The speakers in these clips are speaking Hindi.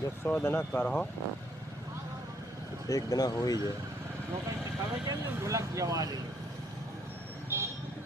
जब 100 दिन कर हो एक दिन हो ही जाए।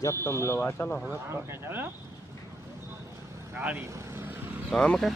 जब तुम लोग आ चलो हमें शाम के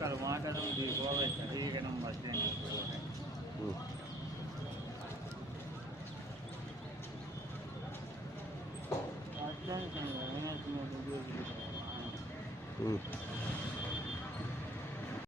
करवा देखो एक नंबर से हम्म।